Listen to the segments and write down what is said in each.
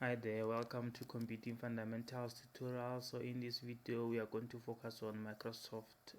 Hi there, welcome to Computing Fundamentals tutorial. So in this video we are going to focus on Microsoft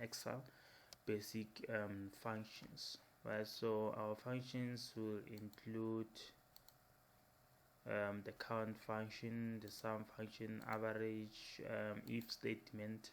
Excel basic functions, right? So our functions will include the count function, the sum function, average, if statement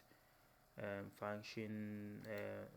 function,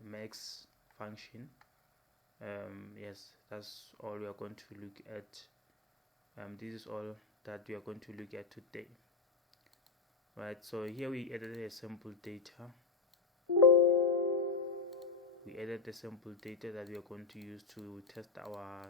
max function. Yes, that's all we are going to look at. This is all that we are going to look at today, right? So here we added a sample data. We added the sample data that we are going to use to test our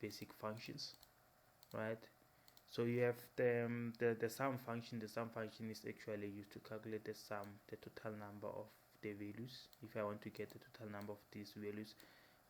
basic functions, right? So you have the sum function. The sum function is actually used to calculate the total number of the values. If I want to get the total number of these values,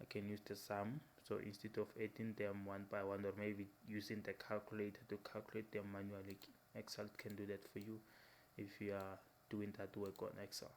I can use the sum. So instead of adding them one by one, or maybe using the calculator to calculate them manually, Excel can do that for you if you are doing that work on Excel.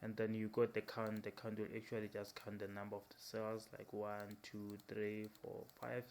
And then you got the count. The count will actually just count the number of the cells, like 1, 2, 3, 4, 5.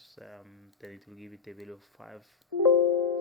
Then it will give you the value of 5.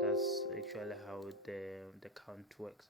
That's actually how the count works.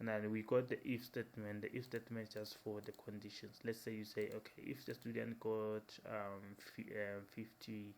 And then we got the if statement. The if statement is just for the conditions. Let's say you say, okay, if the student got 50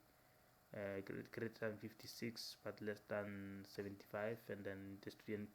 greater than 56 but less than 75, and then the student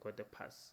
got the pass.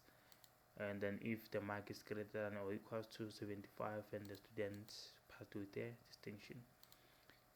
And then if the mark is greater than or equals to 75 and the student passed with their distinction,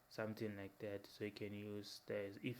something like that. So you can use the if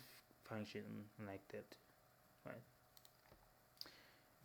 function like that, right?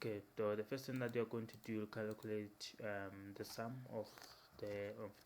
Okay, so the first thing that you're going to do, calculate the sum of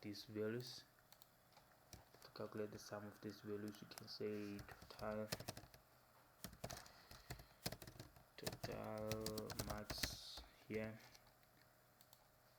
these values. To calculate the sum of these values, you can say total max here,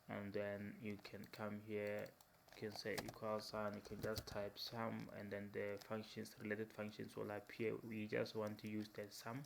and then you can come here, you can say equal sign, you can just type sum, and then the functions, related functions will appear. We just want to use the sum,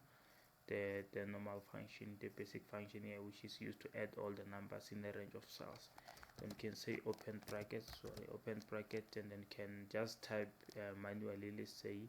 the normal function, the basic function here, which is used to add all the numbers in the range of cells. Then you can say open bracket, and then can just type manually, let's say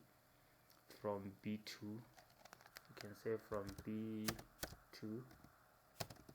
from B2. You can say from B2.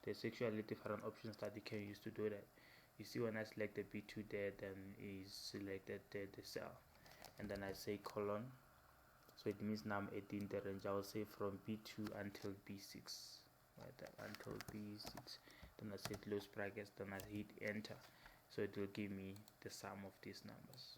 There's actually different options that you can use to do that. You see, when I select the B2 there, then is selected the cell, and then I say colon. So it means now I'm adding the range. I will say from B2 until B6, right there, until B6. Then I say close brackets, then I hit enter. So it will give me the sum of these numbers.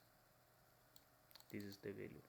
This is the value.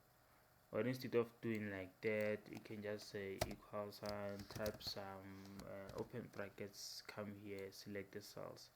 Or instead of doing like that, you can just say equal sign, type sum, open brackets, come here, select the cells,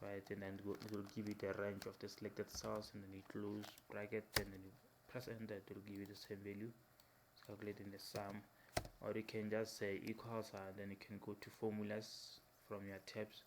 right? And then it will give you the range of the selected cells, and then you close bracket, and then you press enter. It will give you the same value. It's calculating the sum. Or you can just say equal sign, then you can go to formulas from your tabs,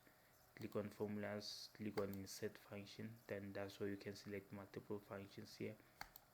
click on formulas, click on insert function. Then that's where you can select multiple functions here.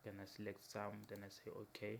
Then I select sum, then I say okay,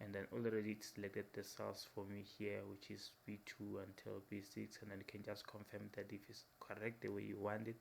and then already it selected the cells for me here, which is B2 until B6, and then you can just confirm that if it's correct the way you want it,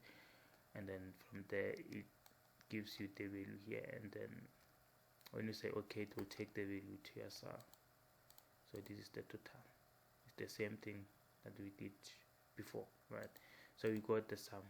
and then from there it gives you the value here, and then when you say okay, it will take the value to your cell. So this is the total. It's the same thing that we did before, right? So we got the sum.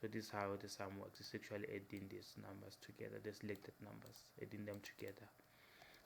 So this is how the sum works. It's actually adding these numbers together, the selected numbers, adding them together.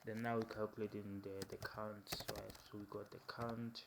Then now we're calculating the count, right? So we got the count,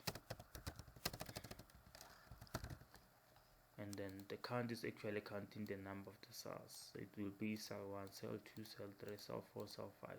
and then the count is actually counting the number of the cells. So it will be cell 1, cell 2, cell 3, cell 4, cell 5,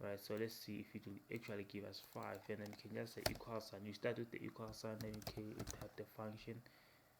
right? So let's see if it will actually give us 5, and then you can just say equal sign. You start with the equal sign, then you can type the function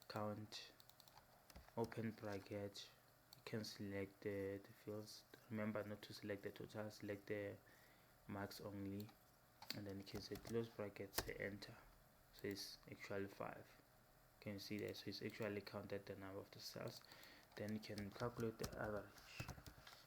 count, open bracket. You can select the fields. Remember not to select the total, select the marks only, and then you can say close bracket, say enter. So it's actually 5. Can you see that? So it's actually counted the number of the cells. Then you can calculate the average.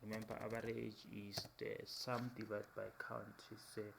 Remember, average is the sum divided by count. It's the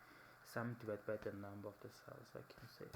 sum divided by the number of the cells. I can say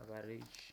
average,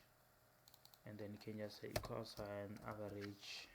and then you can just say equal sign average,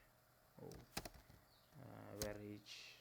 average,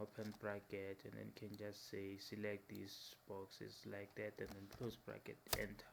open bracket, and then you can just say select these boxes like that, and then close bracket, enter.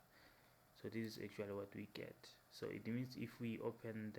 So this is actually what we get. So it means if we open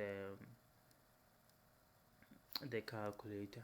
the calculator,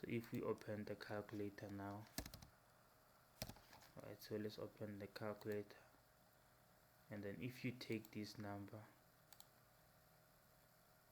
so if we open the calculator now, right, so let's open the calculator, and then if you take this number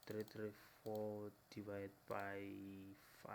334 divided by 5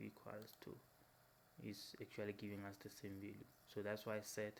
equals to, is actually giving us the same value. So that's why I said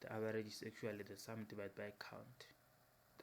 the average is actually the sum divided by count.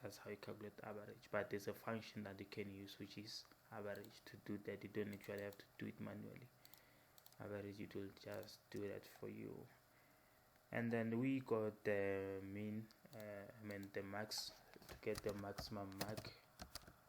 That's how you calculate the average, but there's a function that you can use which is average. To do that, you don't actually have to do it manually. Average, it will just do that for you. And then we got the mean, the max. To get the maximum mark,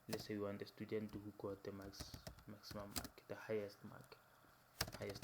let's say we want the student who got the maximum mark, the highest mark, let's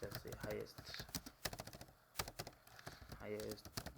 just say highest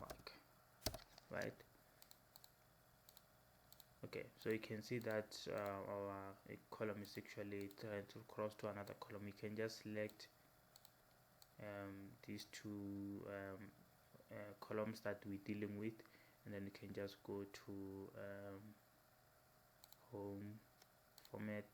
mark, right? Okay, so you can see that our column is actually trying to cross to another column. You can just select these two columns that we're dealing with, and then you can just go to home, format,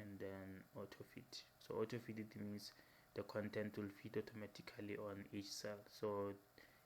and then Autofit. So Autofit, it means the content will fit automatically on each cell. So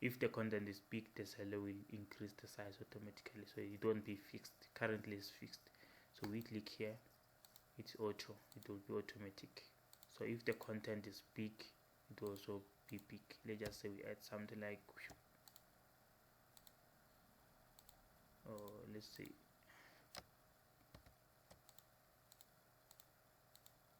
if the content is big, the cell will increase the size automatically, so it won't be fixed. Currently it's fixed, so we click here, it's auto, it will be automatic. So if the content is big, it will also be big. Let's just say we add something like, let's see,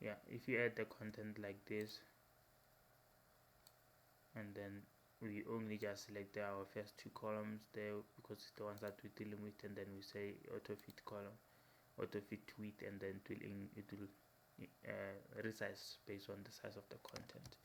yeah, if you add the content like this, and then we only just select our first two columns there because it's the ones that we're dealing with, and then we say auto fit column, auto fit width, and then it will resize based on the size of the content.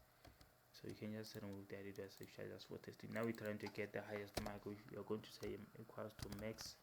So you can just remove that. It was actually just for testing. Now we're trying to get the highest mark, which we are going to say equals to max.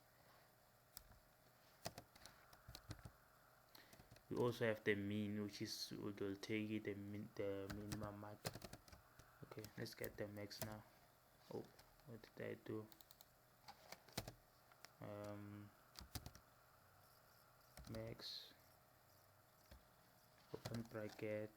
We also have the mean, which is, will take it the minimum mark. Okay, let's get the max now. Oh, what did I do? Max, open bracket,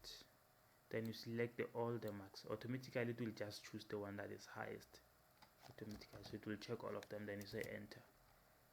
then you select all the marks. Automatically it will just choose the one that is highest automatically, so it will check all of them, then you say enter.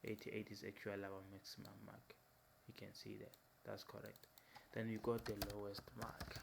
88 is actually our maximum mark. You can see that, that's correct. Then you got the lowest mark.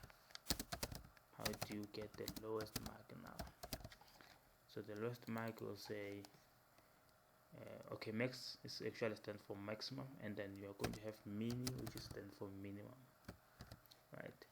How do you get the lowest mark now? So the lowest mark will say okay, max is actually stand for maximum, and then you are going to have mini, which is stand for minimum, right?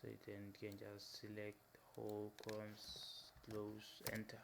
So then you can just select the whole columns, close, enter.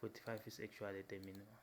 45 is actually the minimum.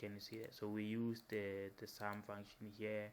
Can you see that? So we use the sum function here.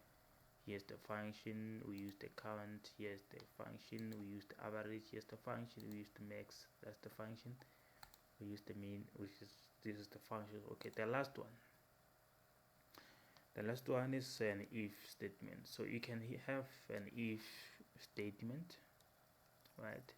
Here's the function. We use the count. Here's the function. We use the average. Here's the function. We use the max. That's the function. We use the mean, which is, this is the function. Okay, the last one is an if statement. So you can have an if statement, right?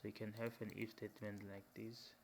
So you can have an if statement like this.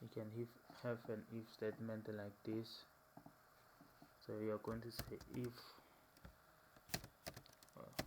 You can have an if statement like this. So you are going to say if,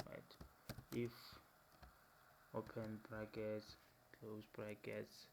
right, if open brackets, close brackets,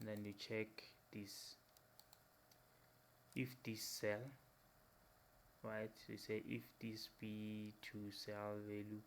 and then you check this. If this cell, right, so you say if this B2 cell value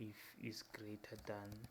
if is greater than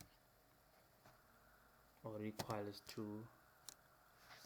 or equals to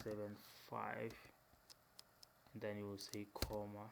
75, and then you will say comma,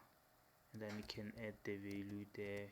and then you can add the value there.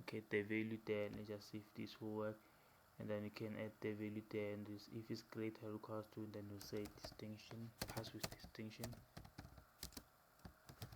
Okay, the value there, let's just see if this will work, and then you can add the value there, and this, if it's greater or equals to, then you say distinction, pass with distinction,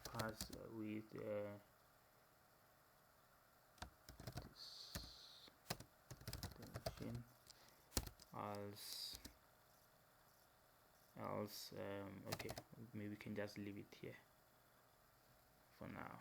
pass with distinction, else. Okay, maybe we can just leave it here for now,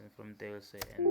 and from there we'll say enter.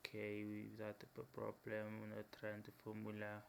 Okay, without a problem. We're not trying the formula.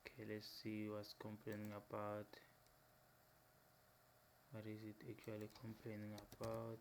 Okay, let's see what's complaining about. What is it actually complaining about?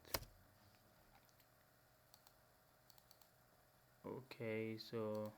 Okay, so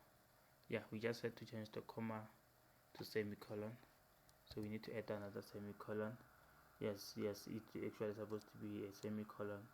yeah, we just had to change the comma to semicolon, so we need to add another semicolon. Yes, it actually supposed to be a semicolon,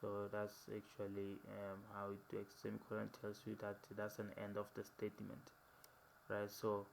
so that's actually how it works. Semicolon tells you that that's an end of the statement, right? So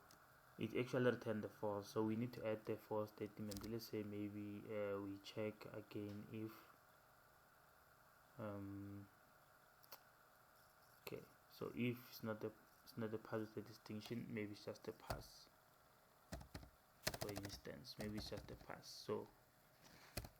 it actually returned the false, so we need to add the false statement. Let's say maybe we check again if okay, so if it's not the pass with the distinction, maybe it's just a pass. For instance, maybe it's just a pass. So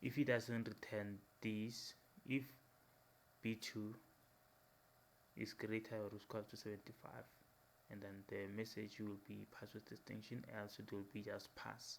if it doesn't return this, if b2 is greater or equal to 75, and then the message will be pass with distinction, else it will be just pass,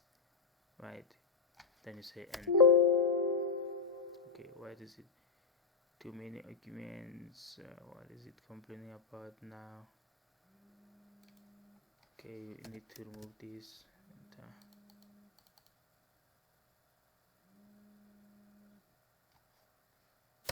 right? Then you say enter. Okay, what is it? Too many arguments. What is it complaining about now? Okay, you need to remove this.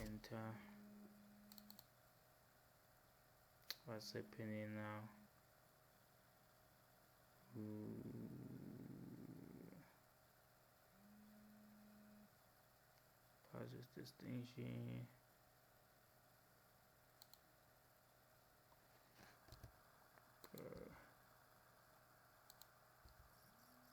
Enter. What's happening now? Pass with distinction.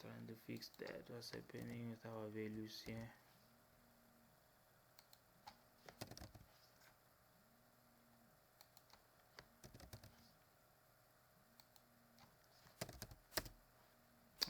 Trying to fix that. What's happening with our values here?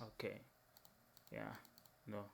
Okay, yeah, no,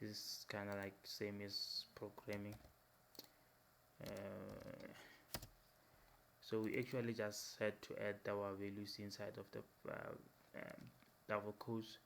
this is kind of like same as programming. So we actually just had to add our values inside of the double quotes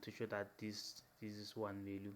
to show that this is one value,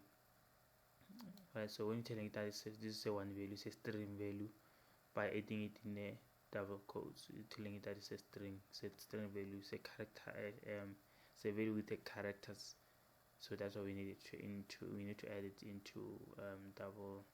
right? So when you're telling it that this is a one value, it's a string value, by adding it in a double quotes, you're telling it that it's a string value, it's a character, it's a value with the characters. So that's why we need to add it into double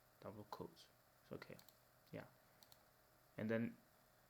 quotes. Okay, yeah. And then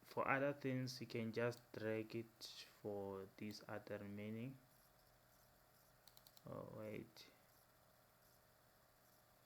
for other things, you can just drag it for this other meaning. Oh wait,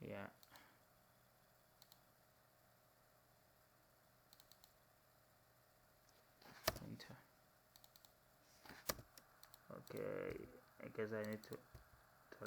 yeah. Enter. Okay, I guess I need to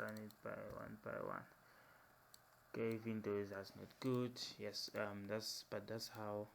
run it by one. Okay, Windows, that's not good. Yes, that's how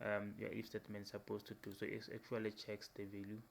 your if statement is supposed to do. So it actually checks the value.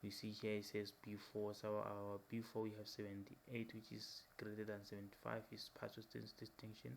You see here it says b4, so our b4 we have 78, which is greater than 75, is pass with distinction.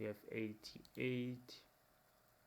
We have 88,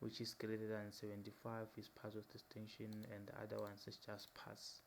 which is greater than 75, is pass with distinction, and the other ones is just pass,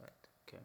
right? Okay,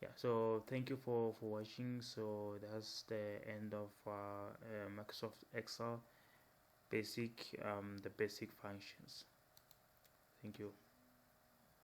yeah, so thank you for watching. So that's the end of Microsoft Excel basic, the basic functions. Thank you.